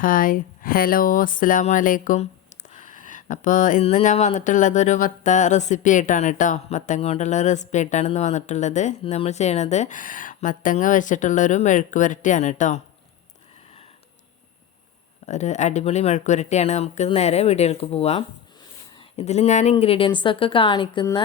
Hi hello അസ്സലാമു അലൈക്കും. അപ്പോൾ ഇന്ന് ഞാൻ വന്നിട്ടുള്ളത് ഒരു മത്ത റെസിപ്പി ആയിട്ടാണ് കേട്ടോ. മത്തങ്ങ കൊണ്ടുള്ള റെസിപ്പി ആയിട്ടാണ് ഇന്ന് വന്നിട്ടുള്ളത്. ഇന്ന് നമ്മൾ ചെയ്യണത് മത്തങ്ങ വെച്ചിട്ടുള്ളൊരു മെഴുക്ക് പുരട്ടിയാണ് കേട്ടോ. ഒരു അടിപൊളി മെഴുക്ക് പുരട്ടിയാണ്. നമുക്ക് നേരെ വീഡിയോയിലേക്ക് പോവാം. ഇതിൽ ഞാൻ ഇൻഗ്രീഡിയൻസൊക്കെ കാണിക്കുന്ന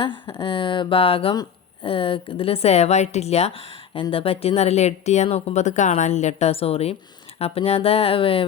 ഭാഗം ഇതിൽ സേവ് ആയിട്ടില്ല. എന്താ പറ്റിയെന്നറിയില്ല, എഡിറ്റ് ചെയ്യാൻ നോക്കുമ്പോൾ അത് കാണാനില്ല കേട്ടോ, സോറി. അപ്പം ഞാൻ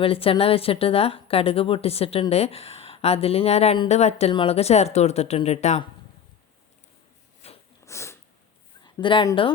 വെളിച്ചെണ്ണ വെച്ചിട്ട് കടുക് പൊട്ടിച്ചിട്ടുണ്ട്. അതിൽ ഞാൻ 2 വറ്റൽമുളക് ചേർത്ത് കൊടുത്തിട്ടുണ്ട് കേട്ടോ. ഇത് രണ്ടും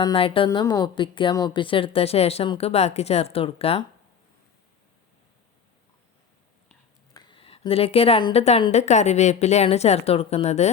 നന്നായിട്ടൊന്ന് മൂപ്പിച്ചെടുത്ത ശേഷം നമുക്ക് ബാക്കി ചേർത്ത് കൊടുക്കാം. ഇതിലേക്ക് 2 തണ്ട് കറിവേപ്പിലയാണ് ചേർത്ത് കൊടുക്കുന്നത്.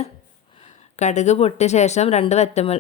കടുക് പൊട്ടിയ ശേഷം 2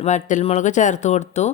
വറ്റൽമുളക് ചേർത്ത് കൊടുത്തു.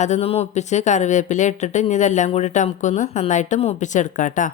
അതൊന്ന് മൂപ്പിച്ച് കറിവേപ്പില ഇട്ടിട്ട് ഇനി ഇതെല്ലാം കൂടിയിട്ട് നമുക്കൊന്ന് നന്നായിട്ട് മൂപ്പിച്ചെടുക്കാം കേട്ടോ.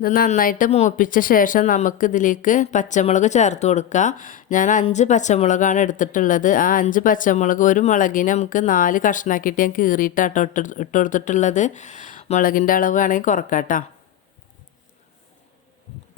ഇത് നന്നായിട്ട് മൂപ്പിച്ച ശേഷം നമുക്ക് ഇതിലേക്ക് പച്ചമുളക് ചേർത്ത് കൊടുക്കുക. ഞാൻ 5 പച്ചമുളകാണ് എടുത്തിട്ടുള്ളത്. ആ 5 പച്ചമുളക്, ഒരു മുളകിനെ നമുക്ക് 4 കഷ്ണാക്കിയിട്ട് ഞാൻ കീറിയിട്ടാട്ടോ ഇട്ട് കൊടുത്തിട്ടുള്ളത്. മുളകിൻ്റെ അളവ് വേണമെങ്കിൽ കുറക്കാം കേട്ടോ.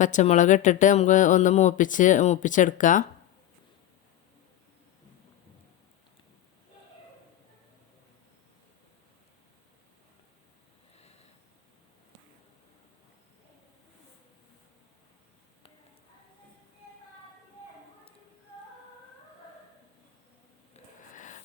പച്ചമുളക് ഇട്ടിട്ട് നമുക്ക് ഒന്ന് മൂപ്പിച്ചെടുക്കാം.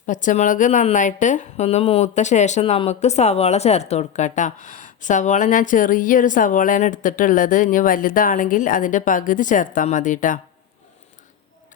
പച്ചമുളക് നന്നായിട്ട് ഒന്ന് മൂത്ത ശേഷം നമുക്ക് സവാള ചേർത്ത് കൊടുക്കാം കേട്ടോ. സവാള ഞാൻ ചെറിയൊരു സവാളയാണ് എടുത്തിട്ടുള്ളത്. ഇനി വലുതാണെങ്കിൽ അതിൻ്റെ പകുതി ചേർത്താൽ മതി കേട്ടോ.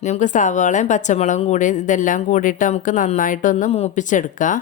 നമുക്ക് സവാളയും പച്ചമുളകും കൂടി ഇതെല്ലാം കൂടിയിട്ട് നമുക്ക് നന്നായിട്ടൊന്ന് മൂപ്പിച്ചെടുക്കാം.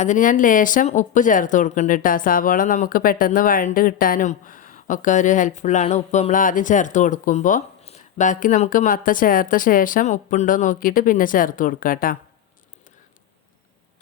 അതിന് ഞാൻ ലേശം ഉപ്പ് ചേർത്ത് കൊടുക്കുന്നുണ്ട് കേട്ടോ. സവാള നമുക്ക് പെട്ടെന്ന് വഴണ്ട് കിട്ടാനും ഒക്കെ ഒരു ഹെൽപ്ഫുള്ളാണ് ഉപ്പ് നമ്മൾ ആദ്യം ചേർത്ത് കൊടുക്കുമ്പോൾ. ബാക്കി നമുക്ക് മത്ത ചേർത്ത ശേഷം ഉപ്പുണ്ടോ നോക്കിയിട്ട് പിന്നെ ചേർത്ത് കൊടുക്കാം കേട്ടോ.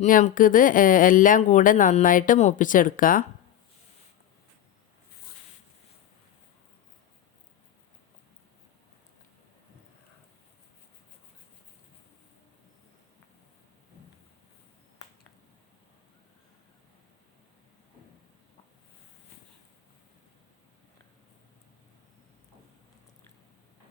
ഇനി നമുക്കിത് എല്ലാം കൂടെ നന്നായിട്ട് മൂപ്പിച്ചെടുക്കാം.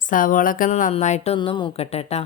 സവാളയൊക്കെ നന്നായിട്ടൊന്ന് മൂക്കട്ടെ കേട്ടോ.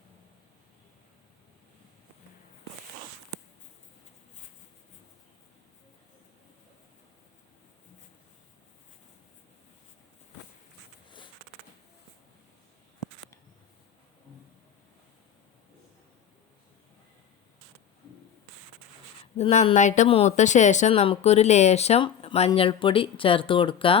ഇത് നന്നായിട്ട് മൂത്ത ശേഷം നമുക്കൊരു ലേശം മഞ്ഞൾപ്പൊടി ചേർത്ത് കൊടുക്കാം.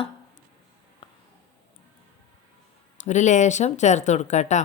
ഒരു ലേശം ചേർത്ത് കൊടുക്കാം കേട്ടോ.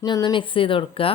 ഇനി ഒന്ന് മിക്സ് ചെയ്ത് കൊടുക്കുക.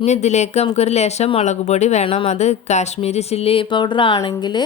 ഇനി ഇതിലേക്ക് നമുക്കൊരു ലേശം മുളക് പൊടി വേണം. അത് കാശ്മീരി ചില്ലി പൗഡർ ആണെങ്കിൽ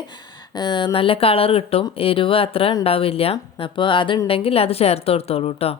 നല്ല കളർ കിട്ടും, എരിവ് അത്ര ഉണ്ടാവില്ല. അപ്പോൾ അതുണ്ടെങ്കിൽ അത് ചേർത്ത് കൊടുത്തോളൂ കേട്ടോ.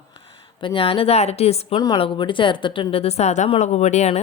അപ്പോൾ ഞാനിത് 1/2 ടീസ്പൂൺ മുളക് പൊടി ചേർത്തിട്ടുണ്ട്. ഇത് സാധാ മുളക് പൊടിയാണ്,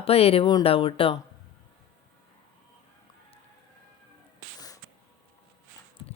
അപ്പോൾ എരിവും ഉണ്ടാവും കേട്ടോ.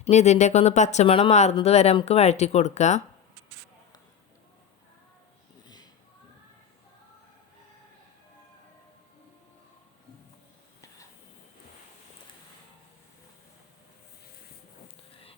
ഇനി ഇതിൻ്റെയൊക്കെ ഒന്ന് പച്ചമണം മാറുന്നത് വരെ നമുക്ക് വഴറ്റി കൊടുക്കാം.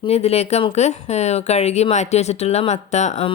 ഇനി ഇതിലേക്ക് നമുക്ക് കഴുകി മാറ്റി വെച്ചിട്ടുള്ള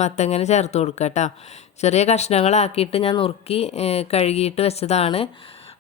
മത്തങ്ങനെ ചേർത്ത് കൊടുക്കാം കേട്ടോ. ചെറിയ കഷ്ണങ്ങളാക്കിയിട്ട് ഞാൻ നുറുക്കി കഴുകിയിട്ട് വെച്ചതാണ്.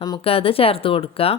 നമുക്കത് ചേർത്ത് കൊടുക്കാം.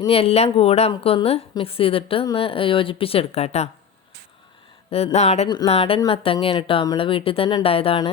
ഇനി എല്ലാം കൂടെ നമുക്കൊന്ന് മിക്സ് ചെയ്തിട്ട് ഒന്ന് യോജിപ്പിച്ചെടുക്കാം കേട്ടോ. നാടൻ മത്തങ്ങയാണ് കേട്ടോ, നമ്മളെ വീട്ടിൽ തന്നെ ഉണ്ടായതാണ്.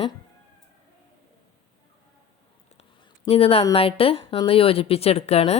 ഇനി ഇത് നന്നായിട്ട് ഒന്ന് യോജിപ്പിച്ചെടുക്കുകയാണ്.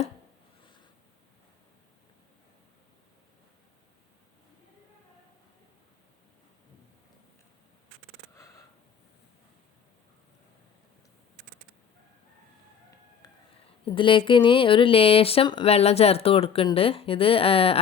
ഇതിലേക്ക് ഇനി ഒരു ലേശം വെള്ളം ചേർത്ത് കൊടുക്കുന്നുണ്ട്. ഇത്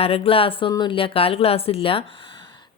അര ഗ്ലാസ് ഒന്നുമില്ല, 1/4 ഗ്ലാസ് ഇല്ല,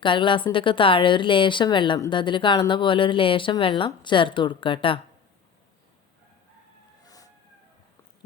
1/4 ഗ്ലാസിൻ്റെ ഒക്കെ താഴെ ഒരു ലേശം വെള്ളം, ഇത് അതിൽ കാണുന്ന പോലെ ഒരു ലേശം വെള്ളം ചേർത്ത് കൊടുക്കുക കേട്ടോ.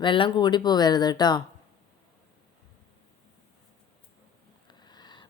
വെള്ളം കൂടി പോവരുത് കേട്ടോ.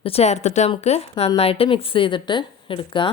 ഇത് ചേർത്തിട്ട് നമുക്ക് നന്നായിട്ട് മിക്സ് ചെയ്തിട്ട് എടുക്കാം.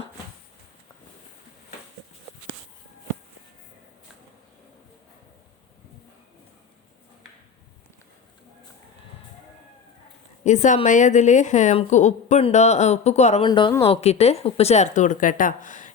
ഈ സമയം ഇതിൽ നമുക്ക് ഉപ്പ് കുറവുണ്ടോ എന്ന് നോക്കിയിട്ട് ഉപ്പ് ചേർത്ത് കൊടുക്കുക കേട്ടോ.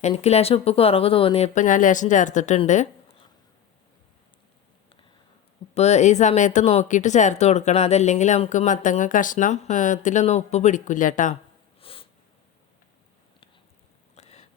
എനിക്ക് ലേശം ഉപ്പ് കുറവ് തോന്നിയപ്പോൾ ഞാൻ ലേശം ചേർത്തിട്ടുണ്ട്. ഉപ്പ് ഈ സമയത്ത് നോക്കിയിട്ട് ചേർത്ത് കൊടുക്കണം, അതല്ലെങ്കിൽ നമുക്ക് മത്തങ്ങ കഷ്ണത്തിലൊന്നും ഉപ്പ് പിടിക്കില്ല കേട്ടോ.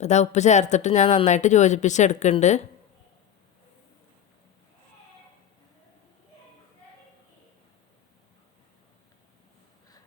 അപ്പോൾ ഉപ്പ് ചേർത്തിട്ട് ഞാൻ നന്നായിട്ട് യോജിപ്പിച്ചെടുക്കുന്നുണ്ട്.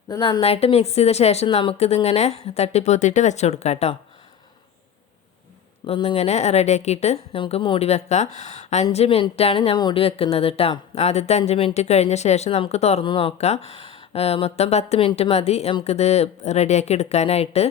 ഇത് നന്നായിട്ട് മിക്സ് ചെയ്ത ശേഷം നമുക്കിതിങ്ങനെ തട്ടിപ്പൊത്തിയിട്ട് വെച്ച് കൊടുക്കാം കേട്ടോ. ഒന്നിങ്ങനെ റെഡിയാക്കിയിട്ട് നമുക്ക് മൂടി വെക്കാം. 5 മിനിറ്റാണ് ഞാൻ മൂടി വെക്കുന്നത് കേട്ടോ. ആദ്യത്തെ 5 മിനിറ്റ് കഴിഞ്ഞ ശേഷം നമുക്ക് തുറന്ന് നോക്കാം. മൊത്തം 10 മിനിറ്റ് മതി നമുക്കിത് റെഡിയാക്കി എടുക്കാനായിട്ട്.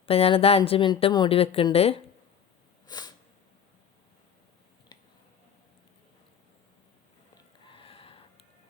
അപ്പോൾ ഞാനിത് 5 മിനിറ്റ് മൂടി വെക്കുന്നുണ്ട്.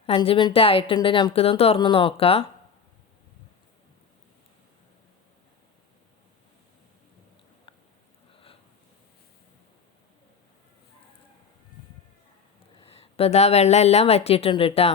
5 മിനിറ്റ് ആയിട്ടുണ്ട്, നമുക്കിതൊന്ന് തുറന്ന് നോക്കാം. ഇപ്പോൾ ഇതാ വെള്ളം എല്ലാം വറ്റിയിട്ടുണ്ട് കേട്ടോ.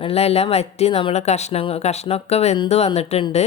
വെള്ളം എല്ലാം വറ്റി നമ്മളെ കഷ്ണമൊക്കെ വെന്ത് വന്നിട്ടുണ്ട്.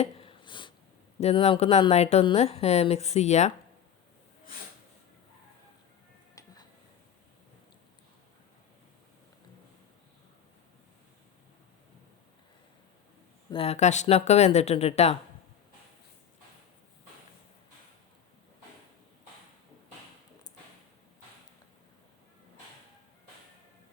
ഇതൊന്ന് നമുക്ക് നന്നായിട്ടൊന്ന് മിക്സ് ചെയ്യാം. കഷ്ണമൊക്കെ വെന്തിട്ടുണ്ട് കേട്ടോ.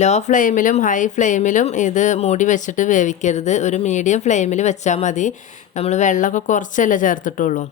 ലോ ഫ്ലെയിമിലും ഹൈ ഫ്ലെയിമിലും ഇത് മൂടി വെച്ചിട്ട് വേവിക്കരുത്. ഒരു മീഡിയം ഫ്ലെയിമിൽ വെച്ചാൽ മതി. നമ്മൾ വെള്ളമൊക്കെ കുറച്ചല്ലേ ചേർത്തിട്ടുള്ളൂ,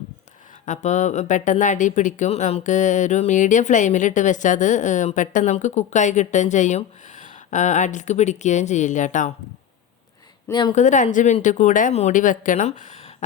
അപ്പോൾ പെട്ടെന്ന് അടി പിടിക്കും. നമുക്ക് ഒരു മീഡിയം ഫ്ലെയിമിലിട്ട് വെച്ചാൽ അത് പെട്ടെന്ന് നമുക്ക് കുക്കായി കിട്ടുകയും ചെയ്യും, അടിക്ക് പിടിക്കുകയും ചെയ്യില്ല കേട്ടോ. ഇനി നമുക്കിതൊരു 5 മിനിറ്റ് കൂടെ മൂടി വെക്കണം.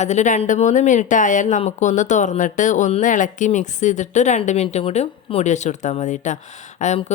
അതിൽ 2-3 മിനിറ്റ് ആയാൽ നമുക്കൊന്ന് തുറന്നിട്ട് ഒന്ന് ഇളക്കി മിക്സ് ചെയ്തിട്ട് 2 മിനിറ്റും കൂടി മൂടി വെച്ച് കൊടുത്താൽ മതി കേട്ടോ. അത് നമുക്ക്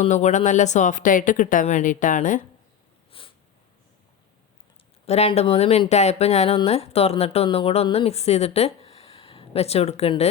ഒന്നുകൂടെ നല്ല സോഫ്റ്റായിട്ട് കിട്ടാൻ വേണ്ടിയിട്ടാണ്. 2-3 മിനിറ്റ് ആയപ്പോൾ ഞാനൊന്ന് തുറന്നിട്ട് ഒന്നും കൂടെ ഒന്ന് മിക്സ് ചെയ്തിട്ട് വെച്ച് കൊടുക്കുന്നുണ്ട്.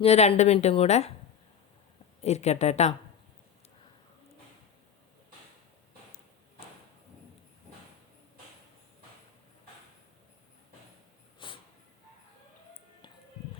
ഇനി 2 മിനിറ്റും കൂടെ ഇരിക്കട്ടെ കേട്ടോ.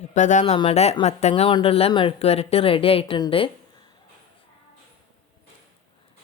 ഇപ്പോൾ ഇതാ നമ്മുടെ മത്തങ്ങ കൊണ്ടുള്ള മെഴുക്ക് വരട്ടി റെഡി ആയിട്ടുണ്ട്.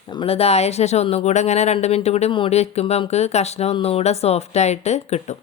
നമ്മളിതായ ശേഷം ഒന്നും കൂടെ ഇങ്ങനെ 2 മിനിറ്റ് കൂടി മൂടി വയ്ക്കുമ്പോൾ നമുക്ക് കഷ്ണം ഒന്നുകൂടെ സോഫ്റ്റായിട്ട് കിട്ടും.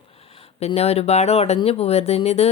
പിന്നെ ഒരുപാട് ഉടഞ്ഞു പോകരുത്. ഇനി ഇത്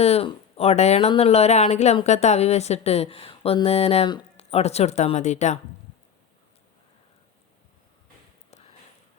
ഉടയണം എന്നുള്ളവരാണെങ്കിൽ നമുക്ക് ആ തവി വെച്ചിട്ട് ഒന്ന് ഇങ്ങനെ ഉടച്ചു കൊടുത്താൽ മതി കേട്ടോ.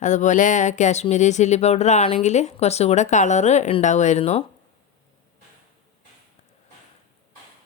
അതുപോലെ കാശ്മീരി ചില്ലി പൗഡർ ആണെങ്കിൽ കുറച്ചുകൂടെ കളറ് ഉണ്ടാവുമായിരുന്നു.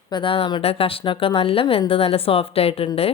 അപ്പോൾ അതാ നമ്മുടെ കഷ്ണമൊക്കെ നല്ല വെന്ത് നല്ല സോഫ്റ്റ് ആയിട്ടുണ്ട്.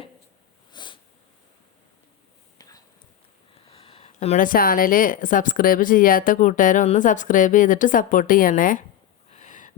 നമ്മുടെ ചാനൽ സബ്സ്ക്രൈബ് ചെയ്യാത്ത കൂട്ടുകാരൊന്ന് സബ്സ്ക്രൈബ് ചെയ്തിട്ട് സപ്പോർട്ട് ചെയ്യണേ.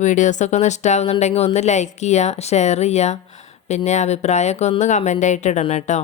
വീഡിയോസൊക്കെ ഒന്ന് ഇഷ്ടമാവുന്നുണ്ടെങ്കിൽ ഒന്ന് ലൈക്ക് ചെയ്യുക, ഷെയർ ചെയ്യുക, പിന്നെ അഭിപ്രായമൊക്കെ ഒന്ന് കമൻ്റായിട്ട് ഇടണം കേട്ടോ.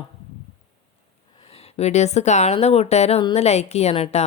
വീഡിയോസ് കാണുന്ന കൂട്ടുകാരെ ഒന്ന് ലൈക്ക് ചെയ്യണം കേട്ടോ.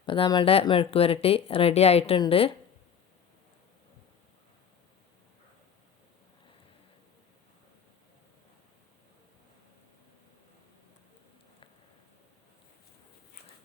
അപ്പോൾ നമ്മളുടെ മെഴുക്ക് പുരട്ടി റെഡി ആയിട്ടുണ്ട്.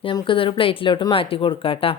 നമുക്കിതൊരു പ്ലേറ്റിലോട്ട് മാറ്റി കൊടുക്കാം കേട്ടോ.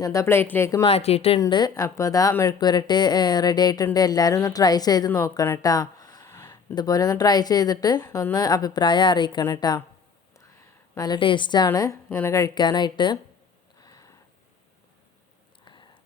ഞാൻ പ്ലേറ്റിലേക്ക് മാറ്റിയിട്ടുണ്ട്. അപ്പോൾ അതാ മെഴുക്ക് പുരട്ടി റെഡി ആയിട്ടുണ്ട്. എല്ലാവരും ഒന്ന് ട്രൈ ചെയ്ത് നോക്കണം കേട്ടോ. ഇതുപോലെ ഒന്ന് ട്രൈ ചെയ്തിട്ട് ഒന്ന് അഭിപ്രായം അറിയിക്കണം കേട്ടോ. നല്ല ടേസ്റ്റാണ് ഇങ്ങനെ കഴിക്കാനായിട്ട്.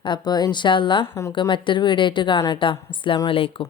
അപ്പോൾ ഇൻഷാ അല്ലാ നമുക്ക് മറ്റൊരു വീഡിയോ ആയിട്ട് കാണാം കേട്ടോ. അസ്സലാമു അലൈക്കും.